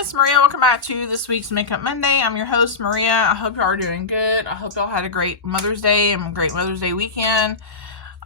it's Maria. Welcome back to this week's Makeup Monday. I'm your host, Maria. I hope y'all are doing good. I hope y'all had a great Mother's Day and a great Mother's Day weekend.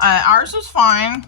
Ours was fine.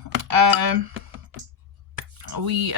We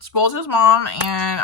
spoiled his mom, and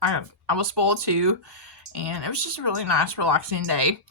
I was spoiled too. And it was just a really nice, relaxing day.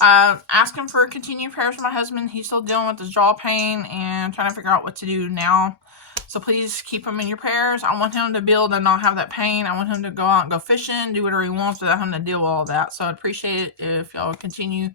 Asking for continued prayers for my husband. He's still dealing with his jaw pain and trying to figure out what to do now. So please keep him in your prayers. I want him to be able to not have that pain. I want him to go out and go fishing, do whatever he wants without having to deal with all that. So I'd appreciate it if y'all would continue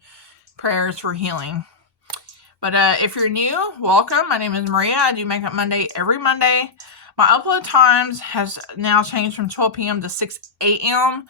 prayers for healing. But if you're new, welcome. My name is Maria. I do Makeup Monday every Monday. My upload times has now changed from 12 p.m. to 6 a.m.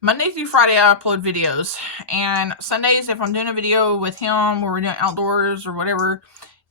Monday through Friday, I upload videos. And Sundays, if I'm doing a video with him where we're doing outdoors or whatever,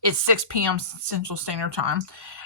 it's 6 p.m. Central Standard Time.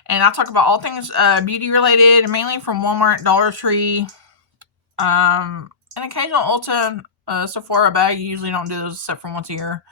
And I talk about all things beauty related, mainly from Walmart, Dollar Tree, an occasional Ulta, Sephora bag. You usually don't do those except for once a year,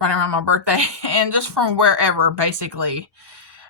right around my birthday, and just from wherever, basically.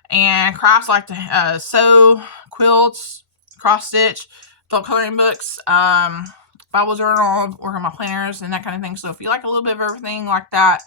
And crafts like to sew, quilts, cross stitch, adult coloring books, Bible journal, work on my planners, and that kind of thing. So if you like a little bit of everything like that,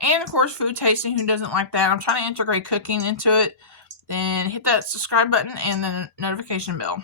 and of course food tasting, who doesn't like that? I'm trying to integrate cooking into it. Then hit that subscribe button and the notification bell.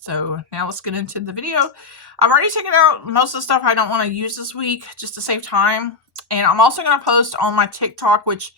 So now let's get into the video. I've already taken out most of the stuff I don't want to use this week just to save time. And I'm also going to post on my TikTok, which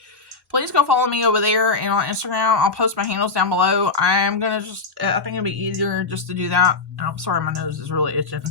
please go follow me over there, and on Instagram. I'll post my handles down below. I'm going to I think it'll be easier just to do that. I'm sorry, my nose is really itching.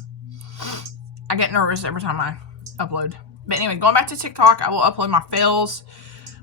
I get nervous every time I upload. But anyway, going back to TikTok, I will upload my fails.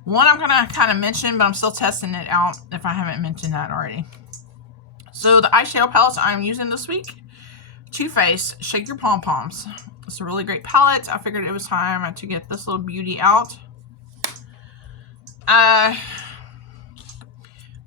One I'm going to kind of mention, but I'm still testing it out if I haven't mentioned that already. So the eyeshadow palettes I'm using this week, Too Faced Shake Your Pom Poms. It's a really great palette. I figured it was time to get this little beauty out. My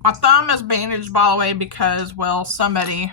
thumb is bandaged, by the way, because, well, somebody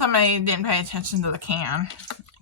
didn't pay attention to the can.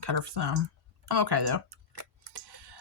Cut her thumb. I'm okay, though.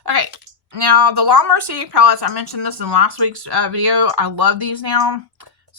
Okay. Now, the Law Mercy palettes, I mentioned this in last week's video. I love these now.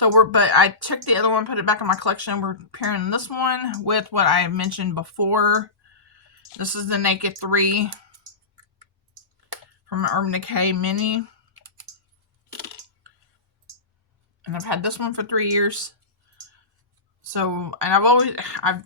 But I took the other one, put it back in my collection. We're pairing this one with what I mentioned before. This is the Naked 3 from Urban Decay Mini. And I've had this one for 3 years. So, and I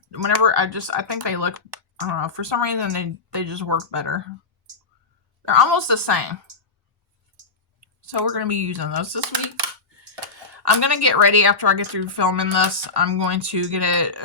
think they look, I don't know, for some reason they just work better. They're almost the same. So we're going to be using those this week. I'm going to get ready after I get through filming this. I'm going to get it,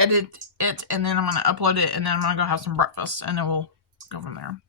edit it, and then I'm going to upload it, and then I'm going to go have some breakfast, and then we'll go from there.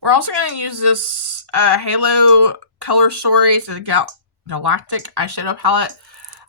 We're also going to use this Halo Color Stories, the Galactic eyeshadow palette.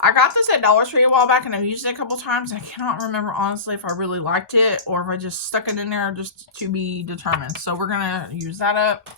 I got this at Dollar Tree a while back, and I've used it a couple times. I cannot remember, honestly, if I really liked it or if I just stuck it in there just to be determined. So we're going to use that up.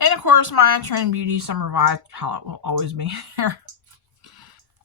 And, of course, my Trend Beauty Summer Vibe palette will always be here.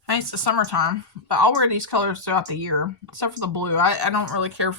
Hey, it's the summertime, but I'll wear these colors throughout the year, except for the blue. I don't really care.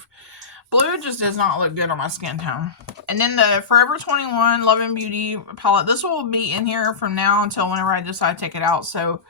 Blue just does not look good on my skin tone. And then the Forever 21 Love and Beauty palette. This will be in here from now until whenever I decide to take it out. So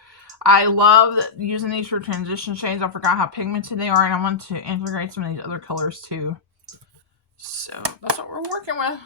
I love using these for transition shades. I forgot how pigmented they are, and I want to integrate some of these other colors too. So that's what we're working with.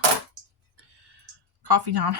Coffee time.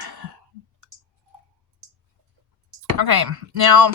Okay, now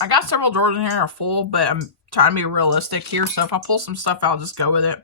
I got several drawers in here that are full, but I'm trying to be realistic here. So if I pull some stuff out, I'll just go with it.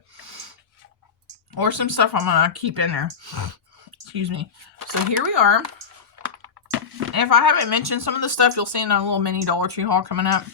Or some stuff I'm going to keep in there. Excuse me. So here we are. And if I haven't mentioned some of the stuff, you'll see in a little mini Dollar Tree haul coming up.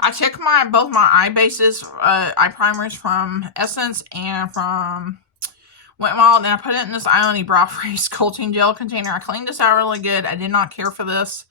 I took both my eye bases, eye primers from Essence and from Wet n Wild, and I put it in this Ione Brow Freeze Sculpting Gel container. I cleaned this out really good. I did not care for this.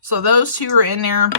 So those two are in there.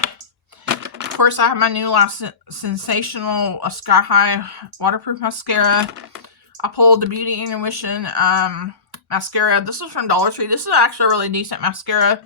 Of course, I have my new Last Sensational Sky High Waterproof Mascara. I pulled the Beauty Intuition mascara. This is from Dollar Tree. This is actually a really decent mascara.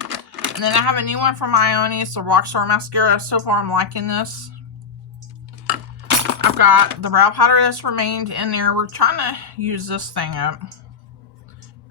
And then I have a new one from Ione. It's the Rockstar Mascara. So far, I'm liking this. I've got the brow powder that's remained in there. We're trying to use this thing up.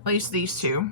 At least these two.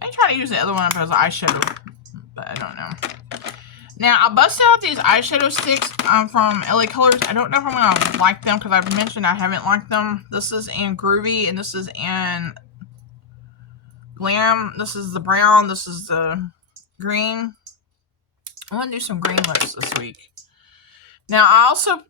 I may try to use the other one up as eyeshadow, but I don't know. Now, I busted out these eyeshadow sticks from LA Colors. I don't know if I'm going to like them because I've mentioned I haven't liked them. This is in Groovy and this is in Glam. This is the brown. This is the green. I want to do some green lips this week. Now, I also,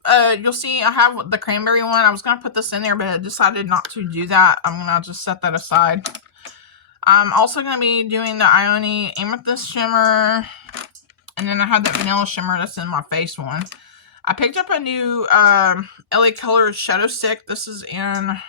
you'll see I have the cranberry one. I was going to put this in there, but I decided not to do that. I'm going to just set that aside. I'm also going to be doing the Ione Amethyst Shimmer. And then I have that vanilla shimmer that's in my face one. I picked up a new LA Colors shadow stick. This is in, I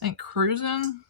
think, Cruisin'.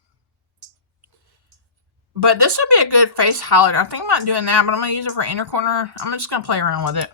But this would be a good face highlighter. I think I'm not doing that, but I'm going to use it for inner corner. I'm just going to play around with it.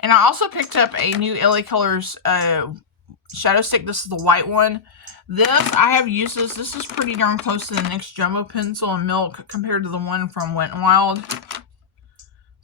And I also picked up a new LA Colors shadow stick. This is the white one. This, I have used this. This is pretty darn close to the NYX Jumbo Pencil in Milk compared to the one from Wet n Wild.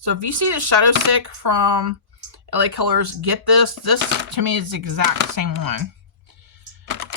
So if you see the shadow stick from LA Colors, get this. This, to me, is the exact same one.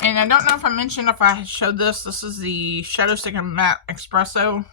And I don't know if I mentioned if I showed this. This is the shadow stick in Matte Espresso.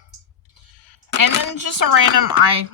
And then just some random eye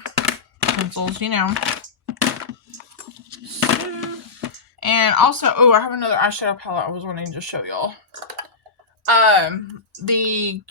pencils, you know. And also, oh, I have another eyeshadow palette I was wanting to show y'all. From the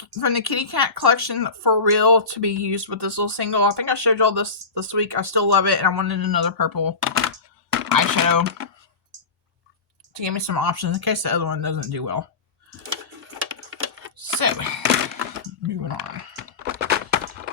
Kitty Cat collection, For Real, to be used with this little single. I think I showed y'all this week. I still love it, and I wanted another purple eyeshadow to give me some options in case the other one doesn't do well. So, moving on.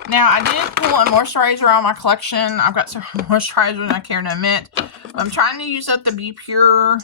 Now, I did pull a moisturizer out of my collection. I've got some moisturizers I care to admit. I'm trying to use up the Be Pure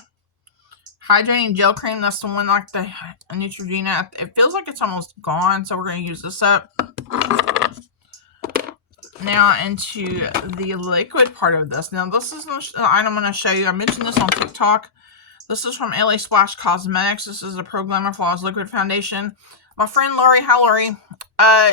Hydrating Gel Cream. That's the one like the Neutrogena. It feels like it's almost gone, so we're going to use this up. Now into the liquid part of this. Now, this is the item I'm going to show you. I mentioned this on TikTok. This is from LA Splash Cosmetics. This is a Pro Glamour Flawless Liquid Foundation. My friend Lori, hi Lori,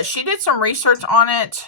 she did some research on it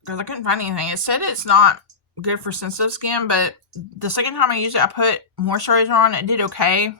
because I couldn't find anything. It said it's not good for sensitive skin, but the second time I used it, I put moisturizer on. It did okay.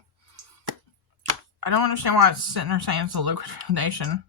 I don't understand why it's sitting there saying it's a liquid foundation.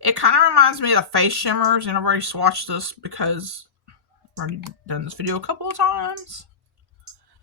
It kind of reminds me of the face shimmers, and I've already swatched this because I've already done this video a couple of times.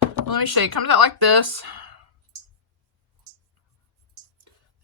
Let me show you. It comes out like this.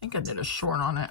I think I did a short on it.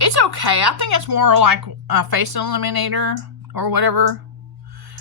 It's okay. I think it's more like a face illuminator or whatever.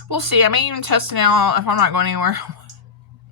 We'll see. I may even test it out if I'm not going anywhere.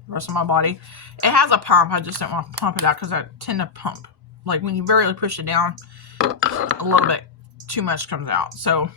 The rest of my body. It has a pump. I just don't want to pump it out because I tend to pump. Like when you barely push it down, a little bit too much comes out. So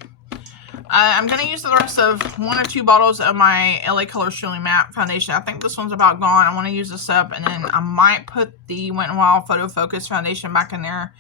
I'm going to use the rest of 1 or 2 bottles of my LA Colors Truly Matte Foundation. I think this one's about gone. I want to use this up, and then I might put the Wet n Wild Photo Focus Foundation back in there.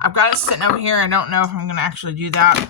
I've got it sitting over here. I don't know if I'm going to actually do that.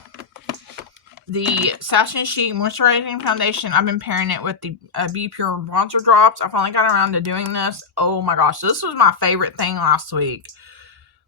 The Satin Chic Moisturizing Foundation, I've been pairing it with the Be Pure Bronzer Drops. I finally got around to doing this. Oh my gosh, this was my favorite thing last week.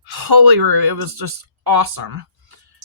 Holy Roo, it was just awesome.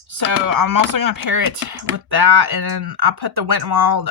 So I'm also going to pair it with that. And then I put the Wet n Wild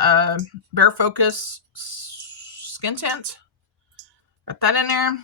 Bare Focus Skin Tint. Got that in there.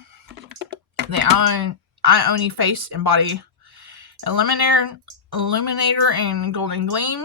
The Ione Face and Body Illuminator and Golden Gleam.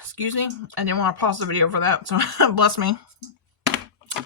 Excuse me. I didn't want to pause the video for that, so bless me.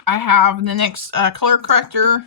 I have the NYX color corrector.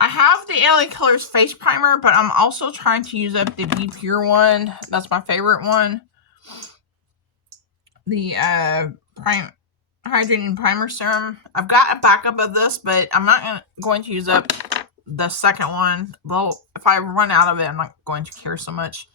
I have the LA Colors face primer, but I'm also trying to use up the Be Pure one. That's my favorite one. The Hydrating Primer Serum. I've got a backup of this, but I'm not going to use up the second one. Well, if I run out of it, I'm not going to care so much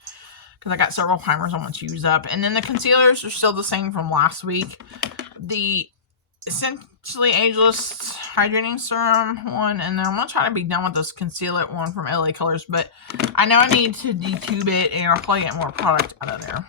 because I got several primers I want to use up. And then the concealers are still the same from last week. The Essentially Ageless Hydrating Serum one, and then I'm going to try to be done with this Conceal It one from LA Colors, but I know I need to detube it, and I'll probably get more product out of there.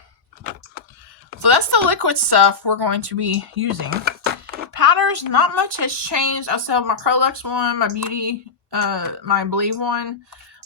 So that's the liquid stuff we're going to be using. Powders, not much has changed. I still have my Prolux one, my Beauty, my Believe one,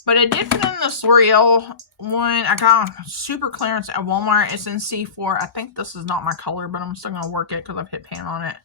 but I did put in the L'Oreal one. I got on super clearance at Walmart. It's in C4. I think this is not my color, but I'm still going to work it because I've hit pan on it.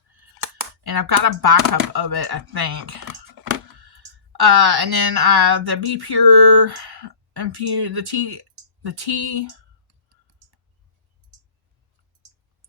And I've got a backup of it, I think. And then the Be Pure Infused, the tea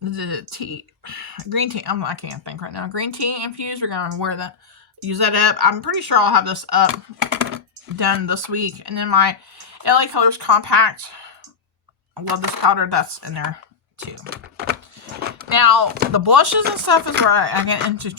the tea, green tea. I can't think right now. Green tea infused. We're gonna use that up. I'm pretty sure I'll have this up done this week. And then my LA Colors compact. I love this powder that's in there too. Now the blushes and stuff is where I get into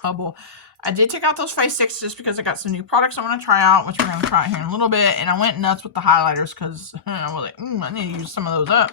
trouble. I did take out those face sticks just because I got some new products I want to try out, which we're going to try here in a little bit. And I went nuts with the highlighters because I was like, I need to use some of those up.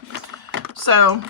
So,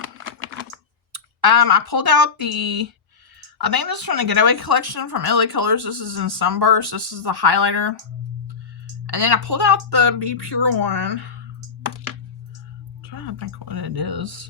I pulled out I think this is from the Getaway collection from LA Colors. This is in Sunburst. This is the highlighter. And then I pulled out the Be Pure one. I'm trying to think what it is.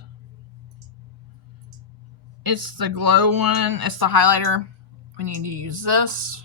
It's the glow one. It's the highlighter. We need to use this.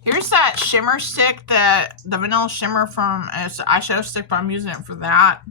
Here's that shimmer stick, the vanilla shimmer from, it's an eyeshadow stick, but I'm using it for that.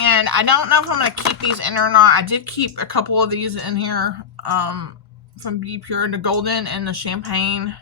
And I don't know if I'm going to keep these in or not. I did keep a couple of these in here from Be Pure, the golden and the champagne.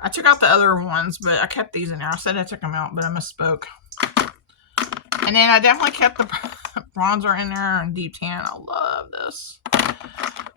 I took out the other ones, but I kept these in there. I said I took them out, but I misspoke. And then I definitely kept the bronzer in there and deep tan. I love this.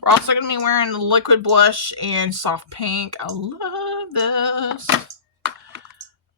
We're also going to be wearing the liquid blush and soft pink. I love this.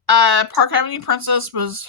Park Avenue Princess was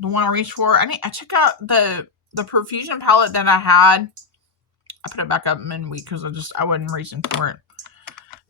the one I reached for. I took out the Profusion palette that I had. I put it back up midweek because I wasn't reaching for it.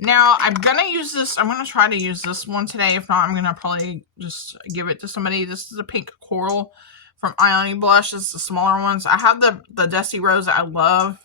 Now, I'm going to use this. I'm going to try to use this one today. If not, I'm going to probably just give it to somebody. This is a pink coral from Ioni Blush. This is the smaller ones. I have the Dusty Rose that I love,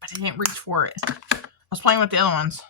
but I didn't reach for it. I was playing with the other ones.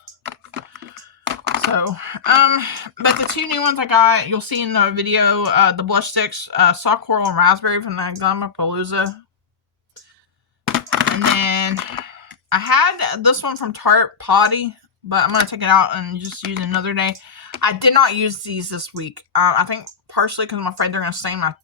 So, but the two new ones I got, you'll see in the video, the blush sticks, Soft Coral and Raspberry from the Glamapalooza. And then I had this one from Tarte Potty, but I'm going to take it out and just use it another day. I did not use these this week. I think partially because I'm afraid they're going to stain my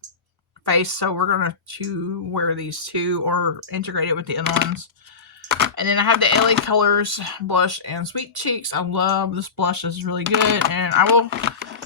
face, so we're going to wear these two or integrate it with the other ones. And then I have the LA Colors blush and Sweet Cheeks. I love this blush. It's really good. And I will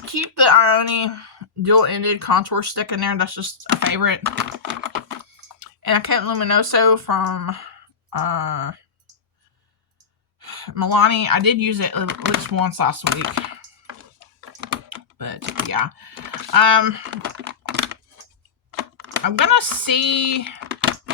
keep the Ioni dual-ended contour stick in there. That's just a favorite. And I kept Luminoso from Milani. I did use it at least once last week. But, yeah. I'm going to see...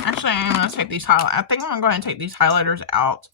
Actually, I'm going to take these I think I'm going to go ahead and take these highlighters out.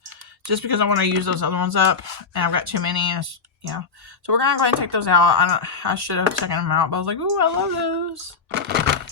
Just because I want to use those other ones up. And I've got too many. Yeah. So we're going to go ahead and take those out. I should have taken them out. But I was like, ooh, I love those.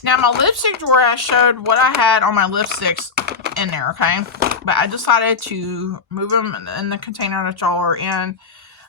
Now, my lipstick drawer, I showed what I had on my lipsticks in there, okay? But I decided to move them in the container that y'all are in.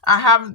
I have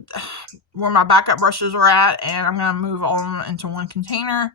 where my backup brushes are at. And I'm going to move all of them into one container.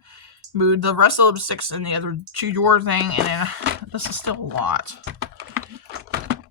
Move the rest of the lipsticks in the other two drawer thing. And then this is still a lot.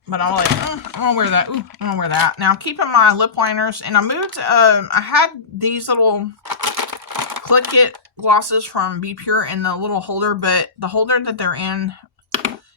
But I'm like, I'm going to wear that. Ooh, I'm going to wear that. Now, I'm keeping my lip liners. And I moved, I had these little Click It glosses from Be Pure in the little holder. But the holder that they're in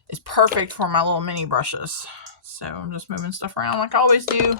is perfect for my little mini brushes. So, I'm just moving stuff around like I always do.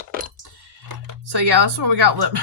So, yeah, that's what we got lip.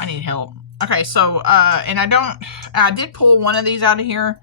I need help. Okay, so, and I did pull one of these out of here.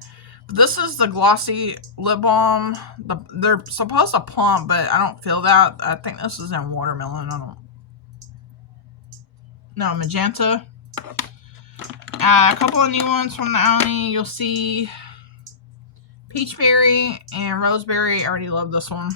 This is the glossy lip balm. They're supposed to plump, but I don't feel that. I think this is in watermelon. No, magenta. A couple of new ones from the Ioni. You'll see Peachberry and Roseberry. I already love this one.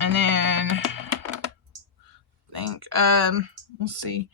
And then, I think, let's see.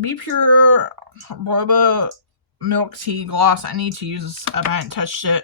Be Pure Boba Milk Tea Gloss. I need to use this up. I haven't touched it.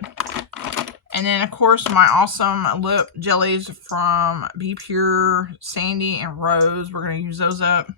And then, of course, my awesome lip jellies from Be Pure, Sandy, and Rose. We're going to use those up.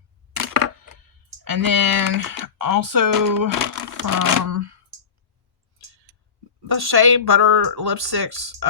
And then, also, from the Shea Butter Lipsticks,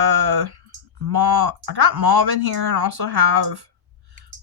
mauve. I got mauve in here, and I also have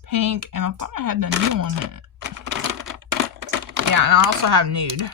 pink. And I thought I had the new one in it. Yeah, and I also have nude.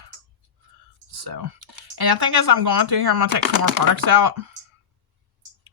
So, and I think as I'm going through here, I'm going to take some more products out.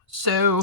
So,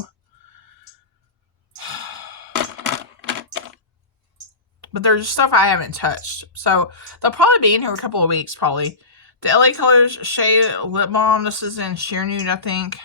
but there's stuff I haven't touched. So, they'll probably be in here a couple of weeks, probably. The LA Colors Shea Lip Balm. This is in Sheer Nude, I think.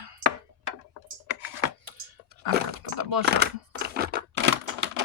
I forgot to put that blush on.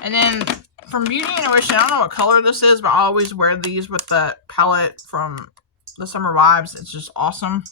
And then from Beauty Intuition, I don't know what color this is, but I always wear these with the palette from the Summer Vibes. It's just awesome.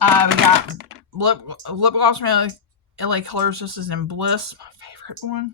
We got lip gloss from LA Colors. This is in Bliss, my favorite one.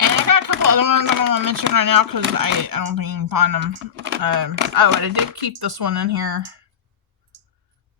And I got a couple other ones I don't want to mention right now because I don't think you can find them. Oh, and I did keep this one in here.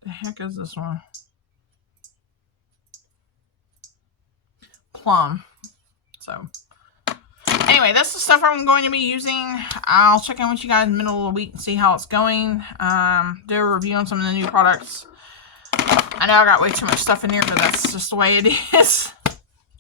The heck is this one? Plum. So, anyway, that's the stuff I'm going to be using. I'll check in with you guys in the middle of the week and see how it's going. Do a review on some of the new products. I know I got way too much stuff in here, but that's just the way it is.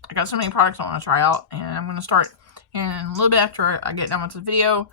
I got so many products I want to try out, and I'm going to start in a little bit after I get done with the video.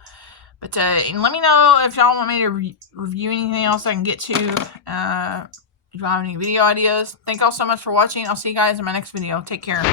But and let me know if y'all want me to review anything else I can get to. If you have any video ideas. Thank y'all so much for watching. I'll see you guys in my next video. Take care.